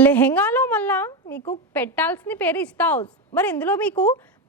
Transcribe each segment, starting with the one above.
లెహెంగాలో మళ్ళా మీకు పెట్టాల్సిన పేరు ఇస్తా హౌస్. మరి ఇందులో మీకు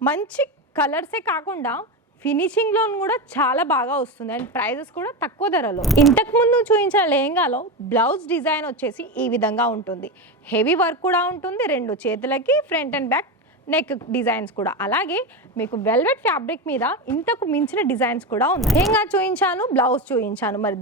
మంచి కలర్సే కాకుండా ఫినిషింగ్లో కూడా చాలా బాగా వస్తుంది అండ్ ప్రైజెస్ కూడా తక్కువ ధరలో. ఇంతకుముందు చూపించిన లెహెంగాలో బ్లౌజ్ డిజైన్ వచ్చేసి ఈ విధంగా ఉంటుంది. హెవీ వర్క్ కూడా ఉంటుంది, రెండు చేతులకి front and back neck designs కూడా. అలాగే మీకు వెల్వెట్ ఫ్యాబ్రిక్ మీద ఇంతకు మించిన డిజైన్స్ కూడా ఉన్నాయి. లెహంగా చూపించాను, బ్లౌజ్ చూపించాను. మరి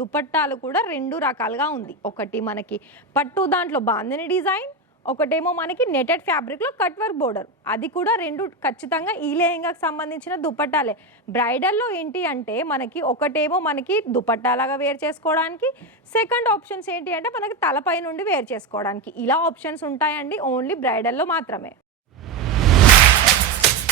దుపట్టాలు కూడా రెండు రకాలుగా ఉంది. ఒకటి మనకి పట్టు దాంట్లో బాందిని డిజైన్, ఒకటేమో మనకి నెటెడ్ ఫ్యాబ్రిక్లో కట్ వర్క్ బోర్డర్. అది కూడా రెండు ఖచ్చితంగా ఈ లెహంగాకి సంబంధించిన దుపట్టాలే. బ్రైడల్లో ఏంటి అంటే మనకి ఒకటేమో మనకి దుపట్టాలాగా వేర్ చేసుకోవడానికి, సెకండ్ ఆప్షన్స్ ఏంటి అంటే మనకి తలపై నుండి వేర్ చేసుకోవడానికి. ఇలా ఆప్షన్స్ ఉంటాయండి ఓన్లీ బ్రైడల్లో మాత్రమే.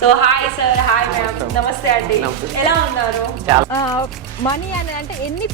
So hi sir, hi ma'am, నమస్తే అండి. ఎలా ఉన్నారు? మనీ అని అంటే ఎన్ని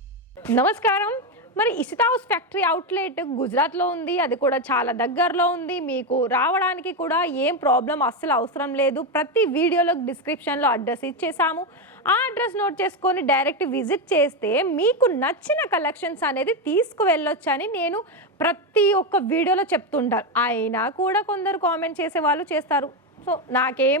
నమస్కారం. మరి ఇషితా హౌస్ ఫ్యాక్టరీ అవుట్లెట్ గుజరాత్లో ఉంది, అది కూడా చాలా దగ్గరలో ఉంది. మీకు రావడానికి కూడా ఏం ప్రాబ్లం అస్సలు అవసరం లేదు. ప్రతి వీడియోలో డిస్క్రిప్షన్లో అడ్రస్ ఇచ్చేసాము. ఆ అడ్రస్ నోట్ చేసుకొని డైరెక్ట్ విజిట్ చేస్తే మీకు నచ్చిన కలెక్షన్స్ అనేది తీసుకువెళ్ళొచ్చని నేను ప్రతి ఒక్క వీడియోలో చెప్తుంటాను. అయినా కూడా కొందరు కామెంట్ చేసే వాళ్ళు చేస్తారు. సో నాకేం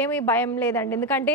ఏమీ భయం లేదండి, ఎందుకంటే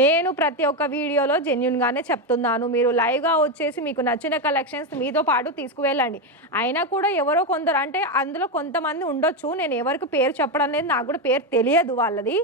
నేను ప్రతి ఒక్క వీడియోలో జెన్యున్గానే చెప్తున్నాను. మీరు లైవ్గా వచ్చేసి మీకు నచ్చిన కలెక్షన్స్ మీతో పాటు తీసుకువెళ్ళండి. అయినా కూడా ఎవరో కొందరు అంటే అందులో కొంతమంది ఉండొచ్చు, నేను ఎవరికి పేరు చెప్పడం లేదు, నాకు కూడా పేరు తెలియదు వాళ్ళది.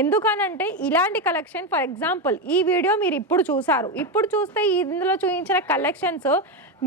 ఎందుకనంటే ఇలాంటి కలెక్షన్ ఫర్ ఎగ్జాంపుల్ ఈ వీడియో మీరు ఇప్పుడు చూసారు, ఇప్పుడు చూస్తే ఇందులో చూపించిన కలెక్షన్స్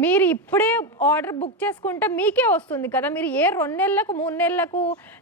మీరు ఇప్పుడే ఆర్డర్ బుక్ చేసుకుంటే మీకే వస్తుంది కదా. మీరు ఏ 2 నెలలకు 3 నెలలకు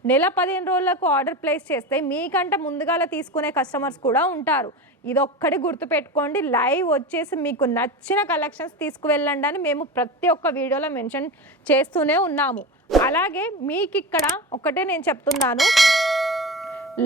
నెల 15 రోజులకు ఆర్డర్ ప్లేస్ చేస్తే మీకంటే ముందుగాల తీసుకునే కస్టమర్స్ కూడా ఉంటారు. ఇదొక్కటి గుర్తుపెట్టుకోండి. లైవ్ వచ్చేసి మీకు నచ్చిన కలెక్షన్స్ తీసుకువెళ్ళండి అని మేము ప్రతి ఒక్క వీడియోలో మెన్షన్ చేస్తూనే ఉన్నాము. అలాగే మీకు ఇక్కడ ఒకటే నేను చెప్తున్నాను,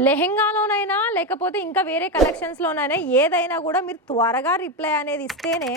లెహెంగాలోనైనా లేకపోతే ఇంకా వేరే కలెక్షన్స్లోనైనా ఏదైనా కూడా మీరు త్వరగా రిప్లై అనేది ఇస్తేనే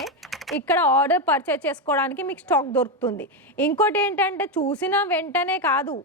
ఇక్కడ ఆర్డర్ పర్చేజ్ చేసుకోవడానికి మీకు స్టాక్ దొరుకుతుంది. ఇంకోటి ఏంటంటే చూసిన వెంటనే కాదు,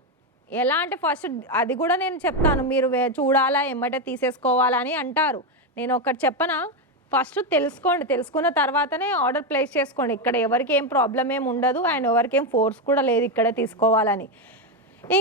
ఎలా అంటే ఫస్ట్ అది కూడా నేను చెప్తాను, మీరు చూడాలా ఎమ్మటే తీసేసుకోవాలా అని అంటారు. నేను ఒకటి చెప్పనా, ఫస్ట్ తెలుసుకోండి, తెలుసుకున్న తర్వాతనే ఆర్డర్ ప్లేస్ చేసుకోండి. ఇక్కడ ఎవరికి ఏం ప్రాబ్లం ఏమి ఉండదు అండ్ ఎవరికి ఏం ఫోర్స్ కూడా లేదు ఇక్కడ తీసుకోవాలని.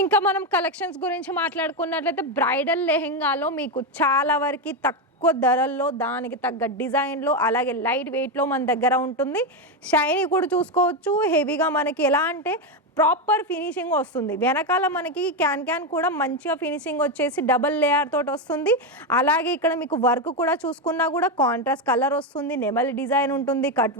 ఇంకా మనం కలెక్షన్స్ గురించి మాట్లాడుకున్నట్లయితే బ్రైడల్ లెహెంగాలో మీకు చాలా వరకు తక్కువ ధరల్లో దానికి తగ్గ డిజైన్లో అలాగే లైట్ వెయిట్లో మన దగ్గర ఉంటుంది. షైనీ కూడా చూసుకోవచ్చు. హెవీగా మనకి ఎలా అంటే ప్రాపర్ ఫినిషింగ్ వస్తుంది. వెనకాల మనకి క్యాన్ కూడా మంచిగా ఫినిషింగ్ వచ్చేసి డబల్ లేయర్ తోటి వస్తుంది. అలాగే ఇక్కడ మీకు వర్క్ కూడా చూసుకున్నా కూడా కాంట్రాస్ట్ కలర్ వస్తుంది, నెమలి డిజైన్ ఉంటుంది, కట్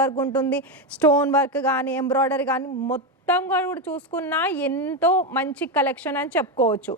వర్క్ ఉంటుంది, స్టోన్ వర్క్ కానీ ఎంబ్రాయిడరీ కానీ మొత్తం కూడా చూసుకున్నా ఎంతో మంచి కలెక్షన్ అని చెప్పుకోవచ్చు.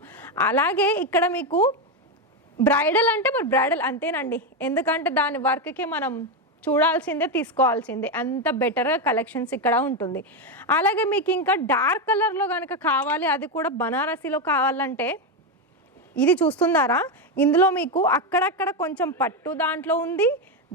అలాగే ఇక్కడ మీకు బ్రైడల్ అంటే మరి బ్రైడల్ అంతేనండి, ఎందుకంటే దాని వర్క్కి మనం చూడాల్సిందే తీసుకోవాల్సిందే, అంత బెటర్గా కలెక్షన్స్ ఇక్కడ ఉంటుంది. అలాగే మీకు ఇంకా డార్క్ కలర్లో కనుక కావాలి, అది కూడా బనారసీలో కావాలంటే ఇది చూస్తున్నారా, ఇందులో మీకు అక్కడక్కడ కొంచెం పట్టు దాంట్లో ఉంది,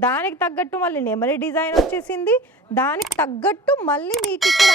దానికి తగ్గట్టు మళ్ళీ నెమలి డిజైన్ వచ్చేసింది, దానికి తగ్గట్టు మళ్ళీ మీకు ఇక్కడ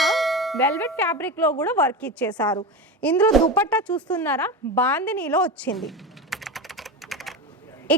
వెల్వెట్ ఫ్యాబ్రిక్లో కూడా వర్క్ ఇచ్చేసారు. ఇందులో దుపట్టా చూస్తున్నారా, బాందినీలో వచ్చింది.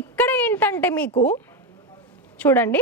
ఇక్కడ ఏంటంటే మీకు చూడండి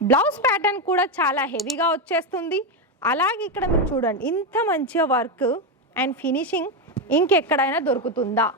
బ్లౌజ్ ప్యాటర్న్ కూడా చాలా హెవీగా వచ్చేస్తుంది. అలాగే ఇక్కడ మీరు చూడండి ఇంత మంచిగా వర్క్ అండ్ ఫినిషింగ్ ఇంకెక్కడైనా దొరుకుతుందా?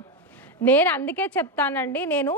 నేను అందుకే చెప్తానండి, నేను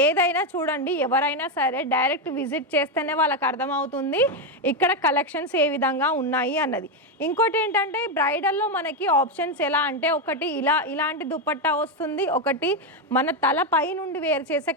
ఏదైనా చూడండి, ఎవరైనా సరే డైరెక్ట్ విజిట్ చేస్తేనే వాళ్ళకి అర్థమవుతుంది ఇక్కడ కలెక్షన్స్ ఏ విధంగా ఉన్నాయి అన్నది. ఇంకోటి ఏంటంటే బ్రైడల్లో మనకి ఆప్షన్స్ ఎలా అంటే ఒకటి ఇలాంటి దుపట్టా వస్తుంది, ఒకటి మన తలపై నుండి వేరు చేసే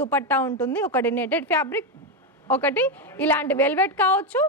దుపట్టా ఉంటుంది, ఒకటి నెటెడ్ ఫ్యాబ్రిక్, ఒకటి ఇలాంటి వెల్వెట్ కావచ్చు,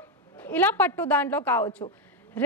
ఇలా పట్టు దాంట్లో కావచ్చు.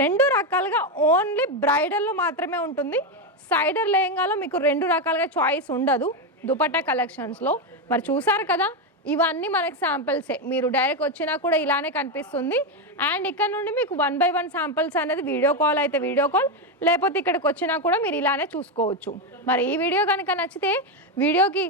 రెండు రకాలుగా ఓన్లీ బ్రైడల్లో మాత్రమే ఉంటుంది. సైడర్ లెహంగాలో మీకు రెండు రకాలుగా చాయిస్ ఉండదు దుపట్టా కలెక్షన్స్లో. మరి చూసారు కదా, ఇవన్నీ మనకి శాంపిల్సే, మీరు డైరెక్ట్ వచ్చినా కూడా ఇలానే కనిపిస్తుంది. అండ్ ఇక్కడ నుండి మీకు 1 by 1 శాంపిల్స్ అనేది వీడియో కాల్ అయితే వీడియో కాల్, లేకపోతే ఇక్కడికి వచ్చినా కూడా మీరు ఇలానే చూసుకోవచ్చు. మరి ఈ వీడియో కనుక నచ్చితే వీడియోకి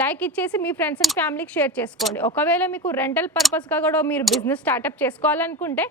లైక్ ఇచ్చేసి మీ ఫ్రెండ్స్ అండ్ ఫ్యామిలీకి షేర్ చేసుకోండి. ఒకవేళ మీకు రెంటల్ పర్పస్గా కూడా మీరు బిజినెస్ స్టార్టప్ చేసుకోవాలనుకుంటే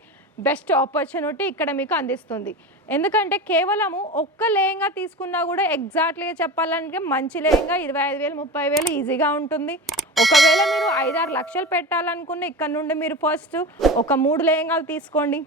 బెస్ట్ ఆపర్చునిటీ ఇక్కడ మీకు అందిస్తుంది. ఎందుకంటే కేవలము ఒక్క లేయంగా తీసుకున్నా కూడా ఎగ్జాక్ట్లీగా చెప్పాలంటే మంచి లేయంగా 25,000 30,000 ఈజీగా ఉంటుంది. ఒకవేళ మీరు 5-6 లక్షలు పెట్టాలనుకున్న ఇక్కడ నుండి మీరు ఫస్ట్ ఒక 3 లేయంగాలు తీసుకోండి,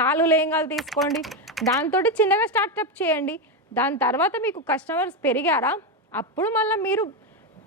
4 లేయంగాలు తీసుకోండి, దాంతో చిన్నగా స్టార్టప్ చేయండి. దాని తర్వాత మీకు కస్టమర్స్ పెరిగారా అప్పుడు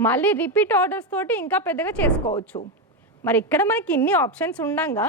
మళ్ళీ రిపీట్ ఆర్డర్స్ తోటి ఇంకా పెద్దగా చేసుకోవచ్చు. మరి ఇక్కడ మనకి ఇన్ని ఆప్షన్స్ ఉండగా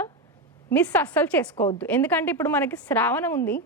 మిస్ అస్సలు చేసుకోవద్దు. ఎందుకంటే ఇప్పుడు మనకి శ్రావణం ఉంది,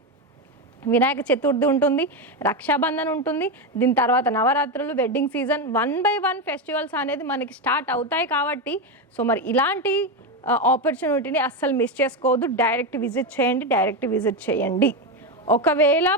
వినాయక చతుర్థి ఉంటుంది, రక్షాబంధన్ ఉంటుంది, దీని తర్వాత నవరాత్రులు, వెడ్డింగ్ సీజన్, 1 by 1 ఫెస్టివల్స్ అనేది మనకి స్టార్ట్ అవుతాయి. కాబట్టి సో మరి ఇలాంటి ఆపర్చునిటీని అస్సలు మిస్ చేసుకోవద్దు. డైరెక్ట్ విజిట్ చేయండి. ఒకవేళ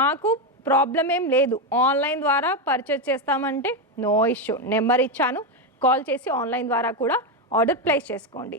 మాకు ప్రాబ్లం ఏం లేదు, ఆన్లైన్ ద్వారా పర్చేజ్ చేస్తామంటే నో ఇష్యూ, నెంబర్ ఇచ్చాను, కాల్ చేసి ఆన్లైన్ ద్వారా కూడా ఆర్డర్ ప్లేస్ చేసుకోండి.